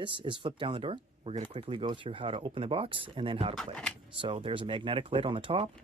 This is Flip Down the Door. We're going to quickly go through how to open the box and then how to play. So there's a magnetic lid on the top.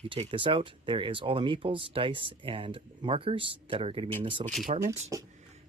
You take this out. There is all the meeples, dice, and markers that are going to be in this little compartment.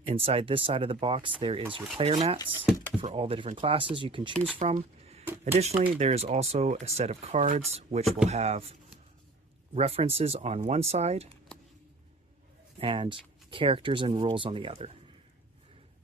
Inside this side of the box, there is your player mats for all the different classes you can choose from. Additionally, there is also a set of cards which will have references on one side and characters and rules on the other.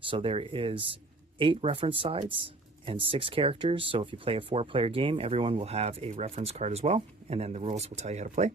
So there is 8 reference sides and 6 characters. So if you play a 4-player game, everyone will have a reference card as well, and then the rules will tell you how to play.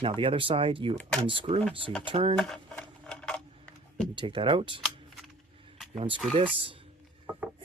Now the other side you unscrew, so you turn, you take that out, you unscrew this,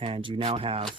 and you now have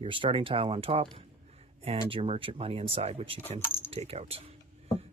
your starting tile on top and your merchant money inside, which you can take out.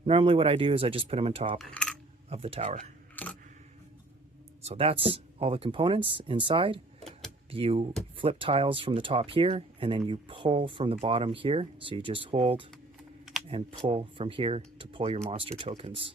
Normally what I do is I just put them on top of the tower. So that's all the components inside. You flip tiles from the top here, and then you pull from the bottom here. So you just hold and pull from here to pull your monster tokens.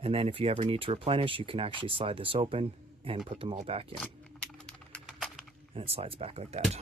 And then if you ever need to replenish, you can actually slide this open and put them all back in. And it slides back like that.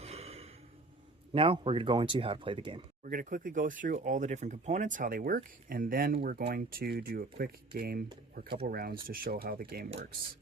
Now we're going to go into how to play the game. We're going to quickly go through all the different components, how they work, and then we're going to do a quick game or a couple rounds to show how the game works.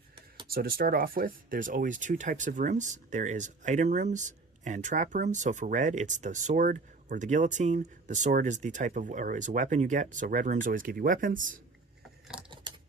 So to start off with, there's always 2 types of rooms. There is item rooms and trap rooms. So for red, it's the sword or the guillotine. The sword is the type of, or is a weapon you get. So red rooms always give you weapons.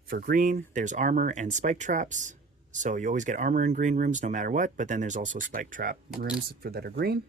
For green, there's armor and spike traps. So you always get armor in green rooms no matter what, but then there's also spike trap rooms that are green.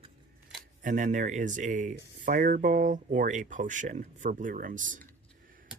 And then there is a fireball or a potion for blue rooms.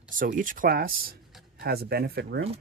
So each class has a benefit room.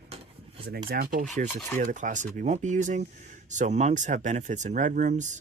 As an example, here's the 3 other classes we won't be using. So monks have benefits in red rooms,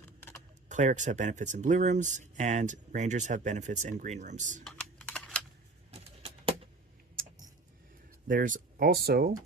clerics have benefits in blue rooms, and rangers have benefits in green rooms. There's also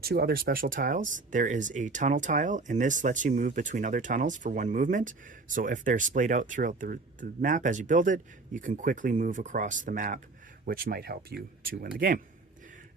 2 other special tiles. There is a tunnel tile, and this lets you move between other tunnels for 1 movement. So if they're splayed out throughout the map as you build it, you can quickly move across the map, which might help you to win the game.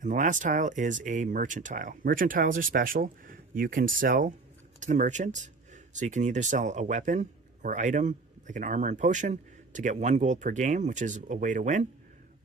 And the last tile is a merchant tile. Merchant tiles are special. You can sell to the merchant. So you can either sell a weapon or item, like an armor and potion, to get 1 gold per game, which is a way to win,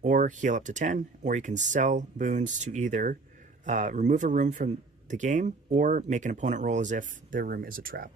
or heal up to 10, or you can sell boons to either remove a room from the game or make an opponent roll as if their room is a trap.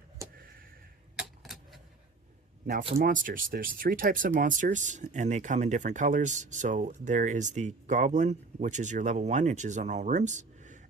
Now for monsters, there's 3 types of monsters, and they come in different colors. So there is the goblin, which is your level 1, which is on all rooms,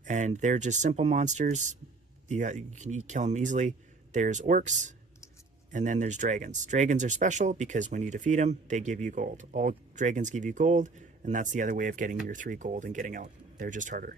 and they're just simple monsters. You can kill them easily. There's orcs, and then there's dragons. Dragons are special because when you defeat them, they give you gold. All dragons give you gold, and that's the other way of getting your 3 gold and getting out. They're just harder.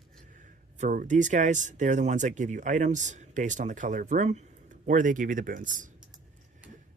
For these guys, they're the ones that give you items based on the color of room, or they give you the boons.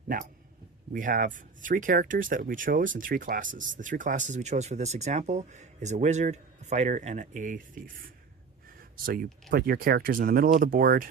Now, we have 3 characters that we chose and 3 classes. The 3 classes we chose for this example is a wizard, a fighter, and a thief. So you put your characters in the middle of the board,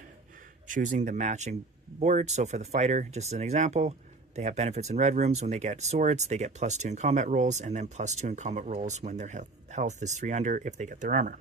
choosing the matching board. So for the fighter, just as an example, they have benefits in red rooms. When they get swords, they get +2 in combat rolls, and then +2 in combat rolls when their health is 3 under if they get their armor.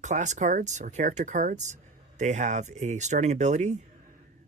Class cards or character cards, they have a starting ability.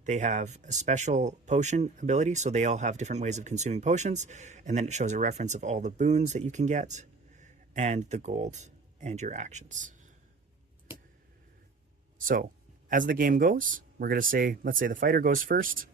They have a special potion ability, so they all have different ways of consuming potions, and then it shows a reference of all the boons that you can get and the gold and your actions. So as the game goes, we're going to say, let's say the fighter goes first.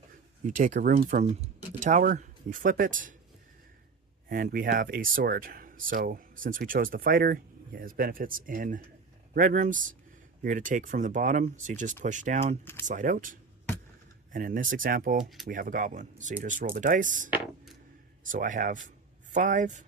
You take a room from the tower, you flip it, and we have a sword. So since we chose the fighter, he has benefits in red rooms. You're going to take from the bottom, so you just push down and slide out. And in this example, we have a goblin. So you just roll the dice. So I have 5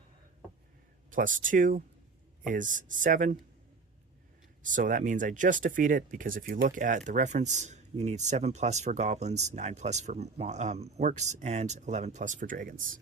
plus 2 is 7. So that means I just defeat it, because if you look at the reference, you need 7+ for goblins, 9+ for orcs, and 11+ for dragons.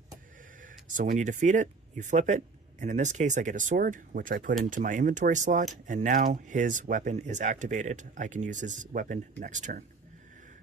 So when you defeat it, you flip it. And in this case, I get a sword, which I put into my inventory slot. And now his weapon is activated. I can use his weapon next turn.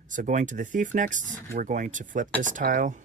So going to the thief next, we're going to flip this tile,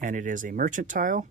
and it is a merchant tile.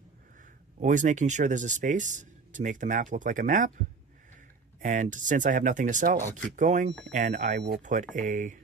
Always making sure there's a space to make the map look like a map. And since I have nothing to sell, I'll keep going, and I will put a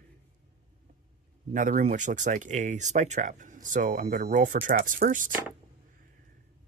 another room which looks like a spike trap. So I'm going to roll for traps first,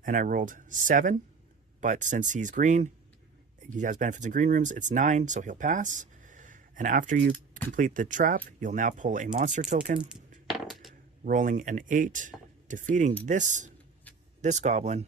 and I rolled 7, but since he's green, he has benefits in green rooms, it's 9, so he'll pass. And after you complete the trap, you'll now pull a monster token, rolling an 8, defeating this goblin,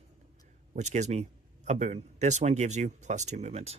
which gives me a boon. This one gives you +2 movement.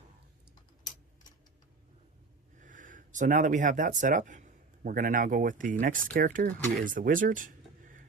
So now that we have that set up, we're going to now go with the next character, who is the wizard.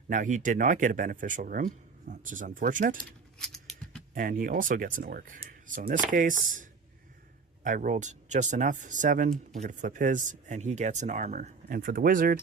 Now he did not get a beneficial room, which is unfortunate, and he also gets an orc. So in this case, I rolled just enough, 7. We're going to flip his, and he gets an armor. And for the wizard,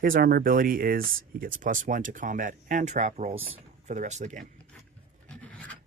his armor ability is he gets +1 to combat and trap rolls for the rest of the game.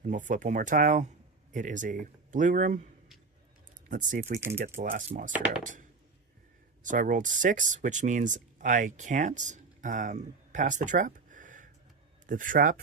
And we'll flip one more tile. It is a blue room. Let's see if we can get the last monster out. So I rolled 6, which means I can't pass the trap. The trap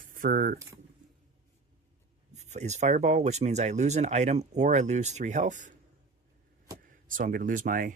is fireball, which means I lose an item or I lose 3 health. So I'm going to lose my,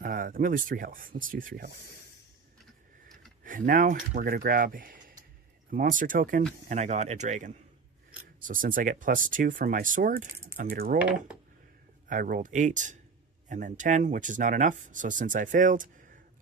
I'm going to lose 3 health. Let's do 3 health. And now we're going to grab a monster token, and I got a dragon. So since I get +2 from my sword, I'm going to roll. I rolled 8 and then 10, which is not enough. So since I failed,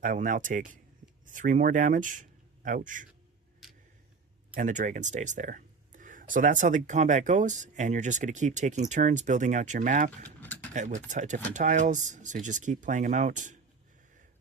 I will now take 3 more damage. Ouch. And the dragon stays there. So that's how the combat goes, and you're just going to keep taking turns building out your map with different tiles. So you just keep playing them out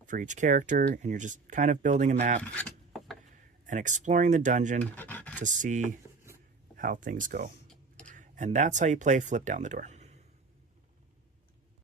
for each character, and you're just kind of building a map and exploring the dungeon to see how things go. And that's how you play Flip Down the Door.